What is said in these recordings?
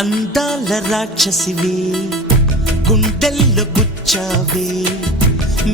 అందాల రాక్షసివే గుండెల్లో గుచ్చావే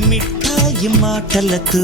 మిఠాయి మాటలతో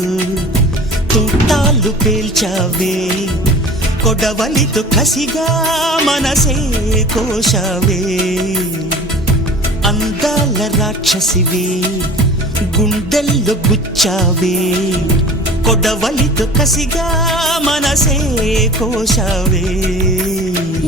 తూటాలు పేల్చావే కొడవలితో కసిగా మనసే కోశావే అందాల రాక్షసివే గుండెల్లో గుచ్చావే కొడవలితో కసిగా మనసే కోశావే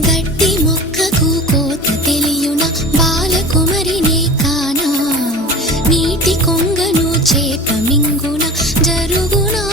గట్టి మొక్కకు కోత తెలియున బాలకుమరినే కానా నీటి కొంగను చేప మింగున జరుగునా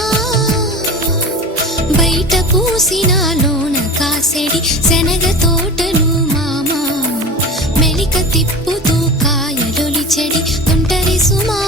బయట పూసిన లోన కాసెడి శనగ తోటను మామ మెలిక తిప్పుతూ కాయలొలి చెడి తుంటరి సుమా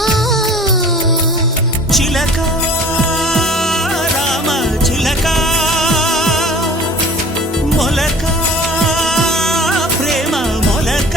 చిలక రామ చిలక మొలక ప్రేమ మొలక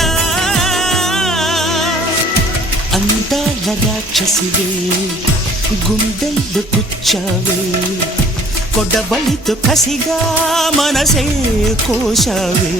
అందాల రాక్షసివే గుండెల్లో గుచ్చావే కొడవలితో కసిగా మనసే కోశావే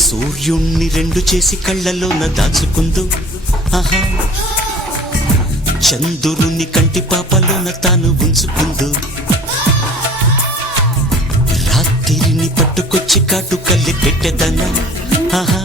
సూర్యుణ్ణి రెండు చేసి కళ్ళలోన దాచుకుందు ఆహా చంద్రుని కంటి పాపలోన తాను ఉంచుకుందు రాత్రిని పట్టుకొచ్చి కాటు కళ్ళి పెట్టెదన ఆహా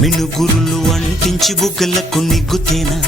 మినుగురులు అంటించి బుగ్గలకు నిగ్గుతేనా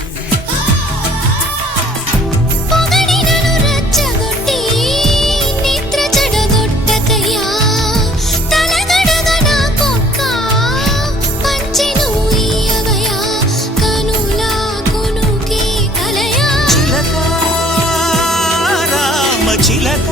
చిలక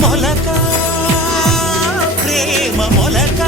మొలక ప్రేమ మొలక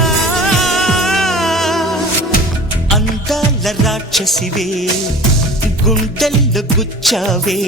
అందాల రాక్షసివే గుండెల్లో గుచ్చావే